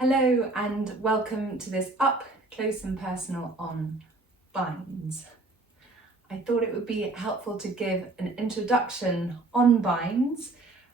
Hello and welcome to this up close and personal on binds. I thought it would be helpful to give an introduction on binds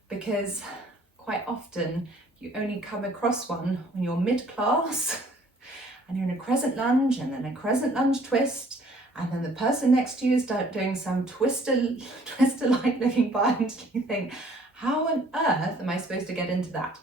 because quite often you only come across one when you're mid-class and you're in a crescent lunge and then a crescent lunge twist, and then the person next to you is doing some twister-like looking bind and you think, how on earth am I supposed to get into that?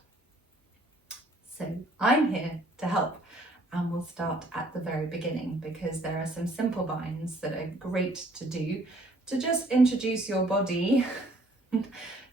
So I'm here to help, and we'll start at the very beginning because there are some simple binds that are great to do to just introduce your body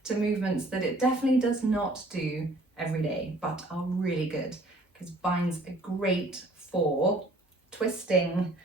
to movements that it definitely does not do every day, but are really good because binds are great for twisting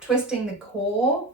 the core,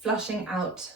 flushing out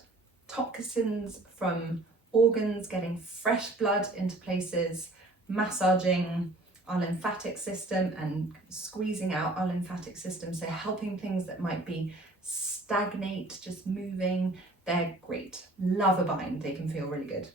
toxins from organs, getting fresh blood into places, massaging our lymphatic system and squeezing out our lymphatic system, so helping things that might be stagnate, just moving. They're great. Love a bind, they can feel really good.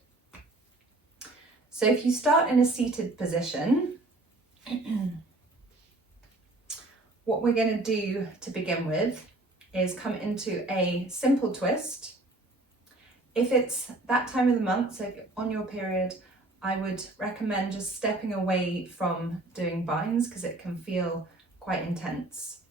So if you start in a seated position, what we're going to do to begin with is come into a simple twist. If it's that time of the month, so on your period, I would recommend just stepping away from doing binds because it can feel quite intense.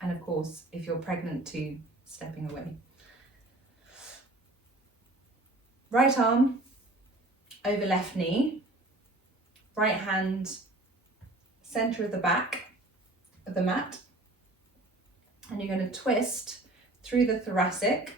And of course, if you're pregnant too, stepping away. Right arm over left knee, right hand center of the back of the mat. And you're going to twist through the thoracic.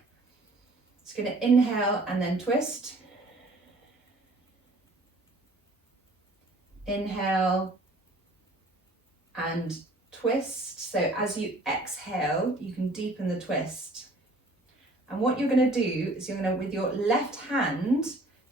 It's going to inhale and then twist. Inhale and twist. So as you exhale, you can deepen the twist. And what you're going to do is you're going to, with your left hand,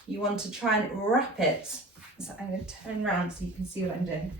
you want to try and wrap it. So I'm going to turn around so you can see what I'm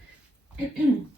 doing.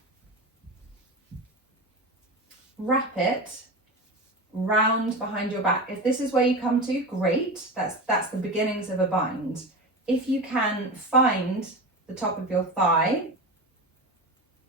Wrap it round behind your back. If this is where you come to, great. That's the beginnings of a bind. If you can find the top of your thigh,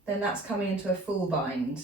then that's coming into a full bind.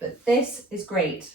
But this is great.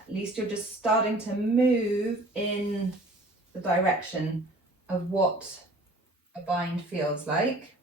At least you're just starting to move in the direction of what a bind feels like.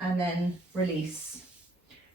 And then release.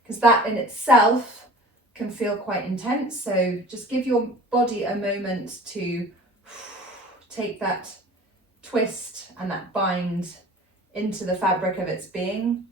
Because that in itself can feel quite intense. So just give your body a moment to take that twist and that bind into the fabric of its being.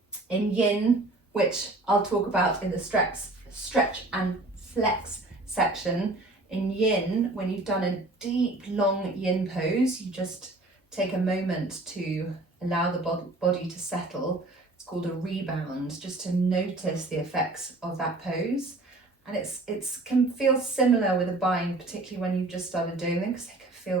In yin, which I'll talk about in the stretch and flex section, in yin, when you've done a deep, long yin pose, you just take a moment to allow the body to settle. It's called a rebound, just to notice the effects of that pose. And it's can feel similar with a bind, particularly when you've just started doing them, because they can feel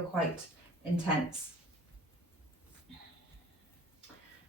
quite intense.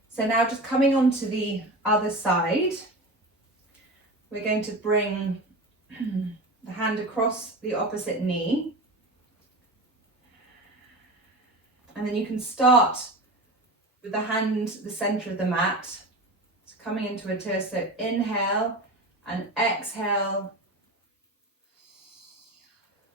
So now just coming on to the other side, we're going to bring the hand across the opposite knee. And then you can start with the hand, the center of the mat. So coming into a twist, so inhale and exhale.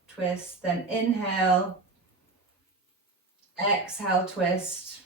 Twist, then inhale, exhale, twist.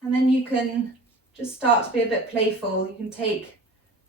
And then you can just start to be a bit playful. You can take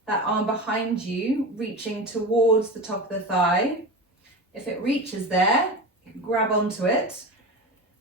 that arm behind you, reaching towards the top of the thigh. If it reaches there, you can grab onto it.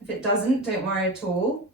If it doesn't, don't worry at all.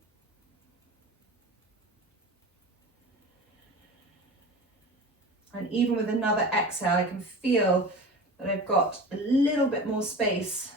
And even with another exhale, I can feel that I've got a little bit more space.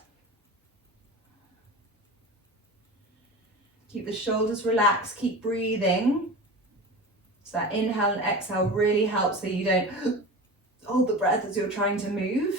Keep the shoulders relaxed, keep breathing. So that inhale and exhale really helps so you don't hold the breath as you're trying to move.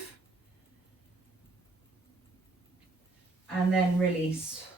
And then release.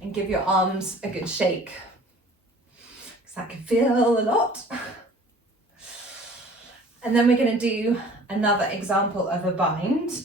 And give your arms a good shake, because that can feel a lot. And then we're going to do another example of a bind.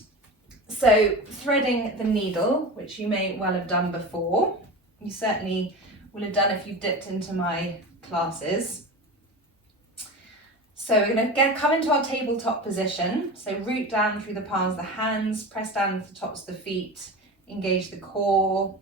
So threading the needle, which you may well have done before, you certainly will have done if you've dipped into my classes. So we're going to come into our tabletop position. So root down through the palms of the hands, press down into the tops of the feet, engage the core,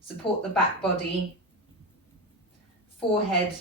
support the back body, forehead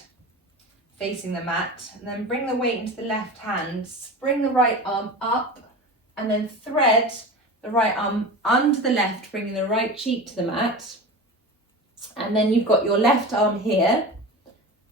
facing the mat, and then bring the weight into the left hand, bring the right arm up, and then thread the right arm under the left, bringing the right cheek to the mat. And then you've got your left arm here,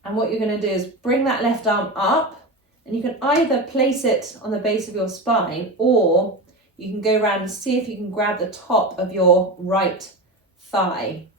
and what you're going to do is bring that left arm up, and you can either place it on the base of your spine, or you can go around and see if you can grab the top of your right thigh.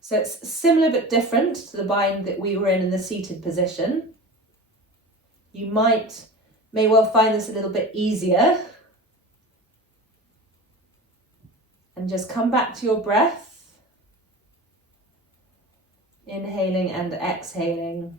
So it's similar but different to the bind that we were in the seated position. You may well find this a little bit easier. And just come back to your breath. Inhaling and exhaling.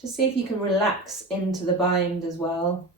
Just see if you can relax into the bind as well,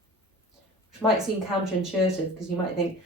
which might seem counterintuitive because you might think,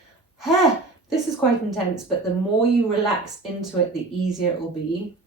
this is quite intense, but the more you relax into it, the easier it will be.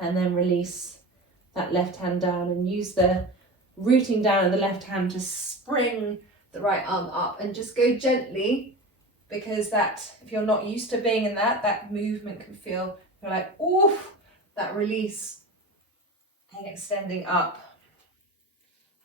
And then release that left hand down and use the rooting down of the left hand to spring the right arm up, and just go gently, because that, if you're not used to being in that movement can feel, you're like, oof, that release and extending up.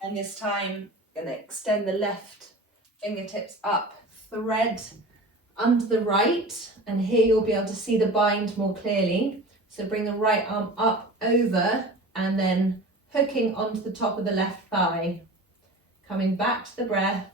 And this time, going to extend the left fingertips up, thread under the right, and here you'll be able to see the bind more clearly. So bring the right arm up over and then hooking onto the top of the left thigh. Coming back to the breath.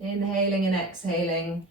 Inhaling and exhaling.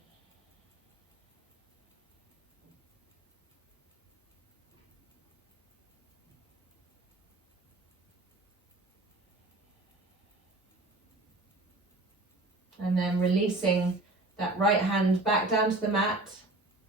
And then releasing that right hand back down to the mat,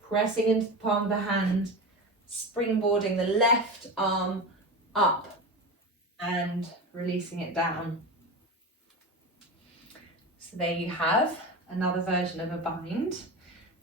pressing into the palm of the hand, springboarding the left arm up and releasing it down. So there you have another version of a bind.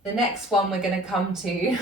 The next one we're going to come to.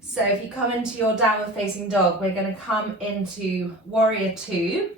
So if you come into your downward facing dog, we're going to come into warrior 2.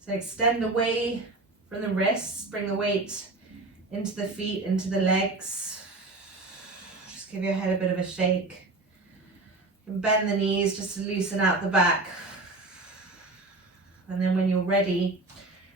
So extend away from the wrists, bring the weight into the feet, into the legs. Just give your head a bit of a shake. And bend the knees just to loosen out the back. And then when you're ready,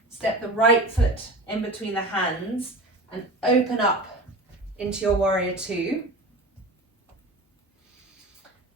step the right foot in between the hands and open up into your warrior 2.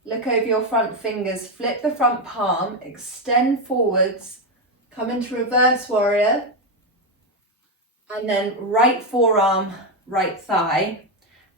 Look over your front fingers, flip the front palm, extend forwards, come into reverse warrior, and then right forearm, right thigh,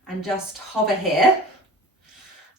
and just hover here.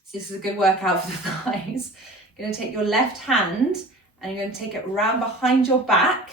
So this is a good workout for the thighs. You're going to take your left hand and you're going to take it round behind your back,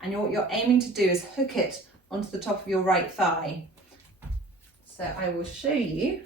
and what you're aiming to do is hook it onto the top of your right thigh. So I will show you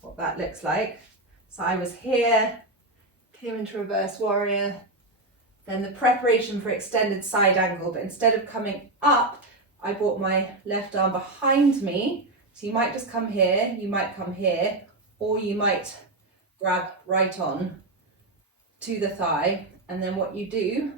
what that looks like. So I was here, came into reverse warrior, then the preparation for extended side angle, but instead of coming up, I brought my left arm behind me. So you might just come here, you might come here, or you might grab right on to the thigh, and then what you do,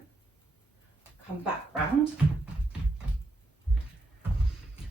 come back round.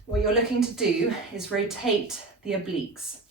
What you're looking to do is rotate the obliques.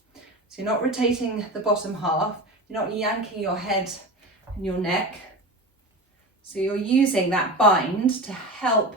So you're not rotating the bottom half, you're not yanking your head and your neck. So you're using that bind to help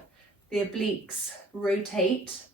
the obliques rotate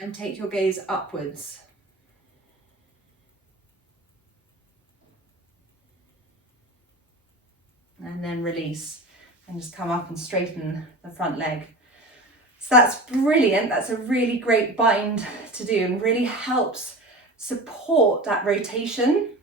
and take your gaze upwards. And then release and just come up and straighten the front leg. So that's brilliant. That's a really great bind to do and really helps support that rotation.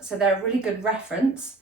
So they're a really good reference.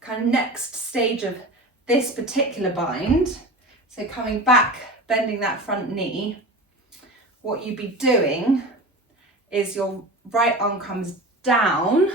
Kind of next stage of this particular bind. So coming back, bending that front knee, what you'd be doing is your right arm comes down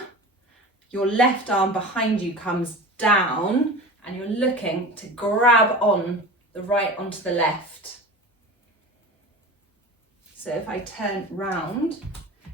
your left arm behind you comes down and you're looking to grab on the right onto the left. So if I turn round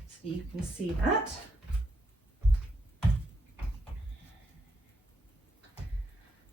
so you can see that.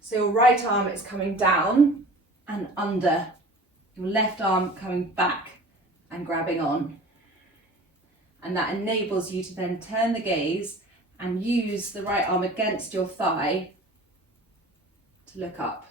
So your right arm is coming down and under, your left arm coming back and grabbing on. And that enables you to then turn the gaze and use the right arm against your thigh to look up.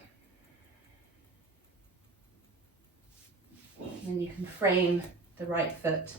And then you can frame the right foot.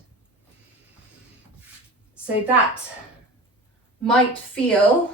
So that might feel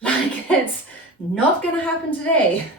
like it's not going to happen today.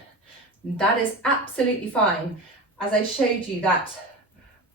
That is absolutely fine. As I showed you that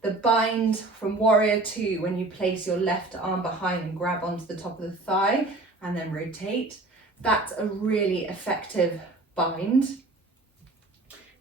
the bind from Warrior 2, when you place your left arm behind and grab onto the top of the thigh and then rotate, that's a really effective bind.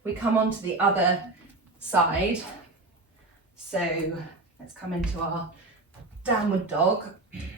We come onto the other side. So let's come into our downward dog. And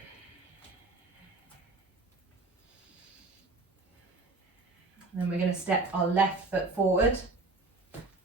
then we're going to step our left foot forward,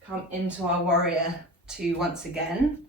come into our Warrior 2 once again,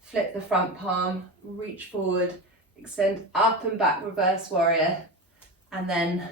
flip the front palm, reach forward, extend up and back, reverse warrior, and then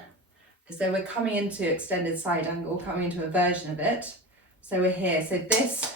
as though we're coming into extended side angle, coming into a version of it. So we're here. So this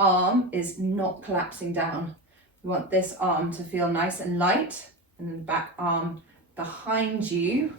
arm is not collapsing down. We want this arm to feel nice and light, and then the back arm behind you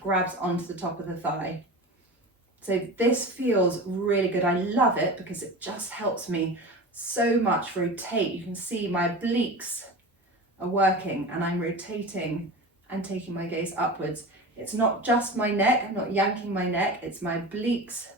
grabs onto the top of the thigh. So this feels really good. I love it because it just helps me so much rotate. You can see my obliques are working and I'm rotating and taking my gaze upwards. It's not just my neck, I'm not yanking my neck, it's my obliques,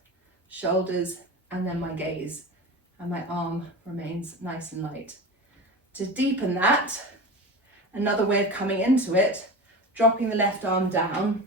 shoulders, and then my gaze. And my arm remains nice and light. To deepen that, another way of coming into it, dropping the left arm down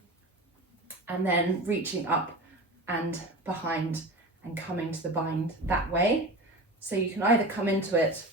and then reaching up and behind and coming to the bind that way. So you can either come into it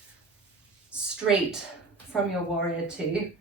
straight from your Warrior 2,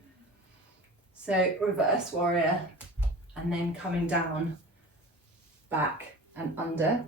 so reverse warrior, and then coming down, back and under,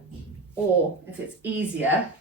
or if it's easier,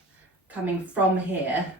coming from here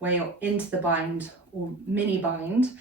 where you're into the bind or mini bind,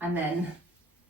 and then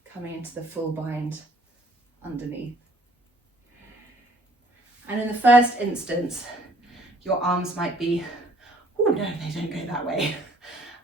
coming into the full bind underneath. And in the first instance, your arms might be, oh no, they don't go that way.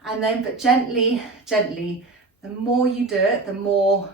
And then, but gently, gently, the more you do it, the more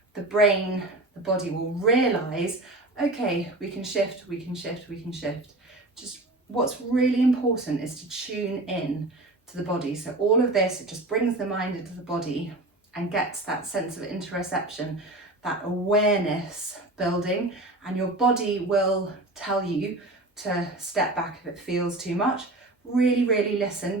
the brain, the body will realize, okay, we can shift, we can shift, we can shift. Just what's really important is to tune in to the body. So all of this, it just brings the mind into the body and gets that sense of interoception, that awareness building, and your body will tell you to step back if it feels too much. Really, really listen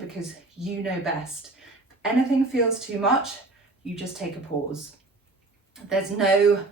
because you know best. If anything feels too much, you just take a pause. There's no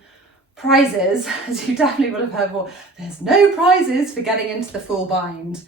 prizes, as you definitely will have heard before, there's no prizes for getting into the full bind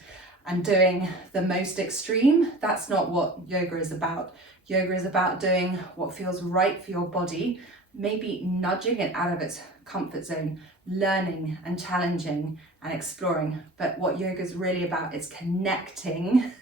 and doing the most extreme. That's not what yoga is about. Yoga is about doing what feels right for your body, maybe nudging it out of its comfort zone, learning and challenging and exploring. But what yoga is really about is connecting.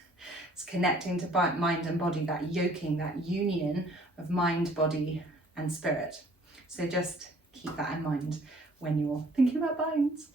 It's connecting to mind and body, that yoking, that union of mind, body and spirit. So just keep that in mind when you're thinking about binds.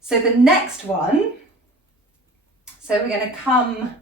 So the next one, so we're going to come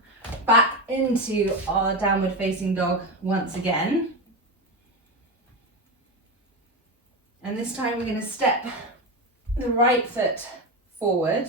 back into our downward facing dog once again. And this time we're going to step the right foot forward.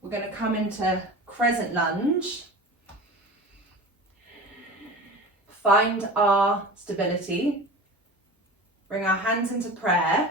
We're going to come into crescent lunge. Find our stability. Bring our hands into prayer.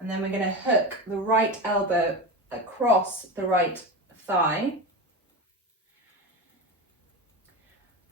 And then we're going to hook the right elbow across the right thigh.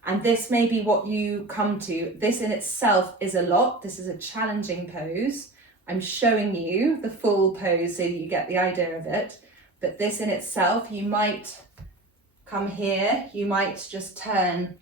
And this may be what you come to. This in itself is a lot. This is a challenging pose. I'm showing you the full pose so that you get the idea of it. But this in itself, you might come here. You might just turn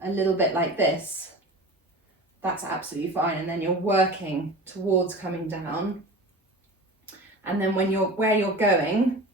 a little bit like this. that's absolutely fine. And then you're working towards coming down. And then when where you're going,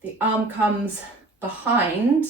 the arm comes behind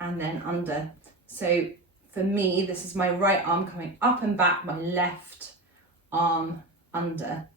and then under. So for me, this is my right arm coming up and back, my left arm under.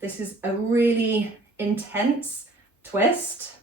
This is a really intense twist.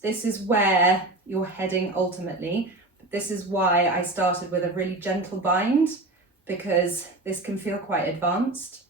This is where you're heading ultimately. This is why I started with a really gentle bind, because this can feel quite advanced.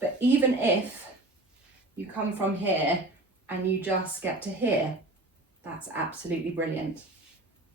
But even if you come from here and you just get to here, that's absolutely brilliant.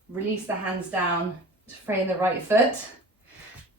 Release the hands down to frame the right foot.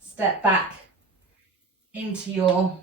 Step back into your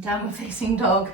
downward facing dog.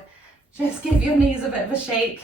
Just give your knees a bit of a shake.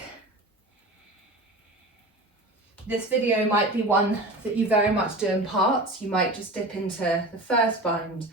This video might be one that you very much do in parts. You might just dip into the first bind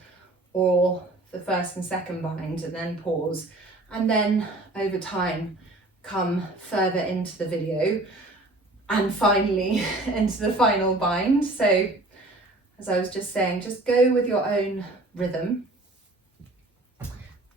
or the first and second bind and then pause. And then over time, come further into the video and finally into the final bind. So as I was just saying, just go with your own rhythm.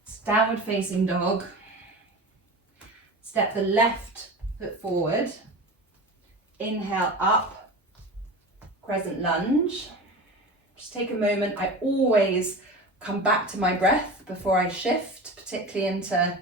It's downward facing dog. Step the left foot forward. Inhale up, crescent lunge. Just take a moment. I always come back to my breath before I shift, particularly into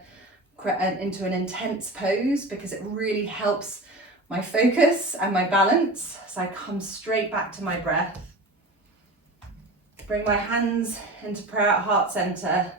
an intense pose, because it really helps my focus and my balance. So I come straight back to my breath. Bring my hands into prayer at heart center,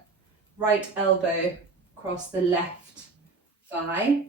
right elbow across the left thigh.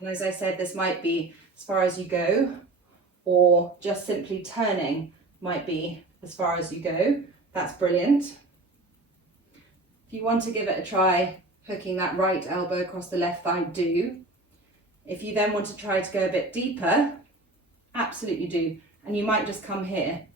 And as I said, this might be as far as you go, or just simply turning might be as far as you go. That's brilliant. If you want to give it a try, hooking that right elbow across the left thigh, do. If you then want to try to go a bit deeper, absolutely do. And you might just come here.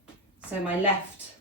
So my left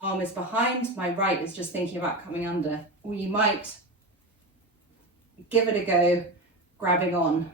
arm is behind, my right is just thinking about coming under. Or you might give it a go, grabbing on.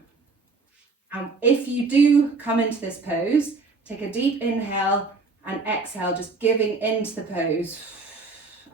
And if you do come into this pose, take a deep inhale and exhale, just giving into the pose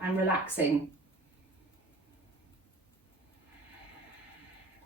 and relaxing.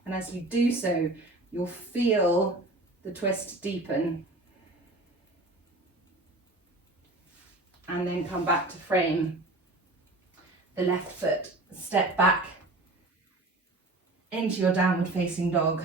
And as you do so, you'll feel the twist deepen. And then come back to frame the left foot. Step back into your downward facing dog.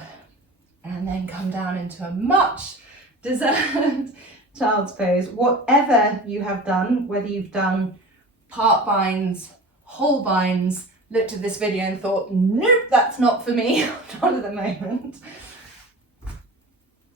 And then come down into a much deserved child's pose. Whatever you have done, whether you've done part binds, whole binds, looked at this video and thought, nope, that's not for me, not at the moment.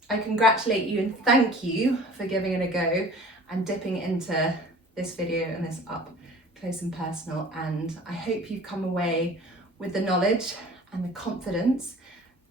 I congratulate you and thank you for giving it a go and dipping into this video and this up close and personal. And I hope you've come away with the knowledge and the confidence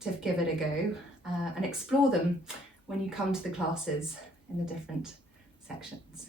to give it a go and explore them when you come to the classes in the different sections.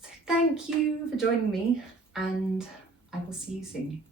So thank you for joining me, and I will see you soon.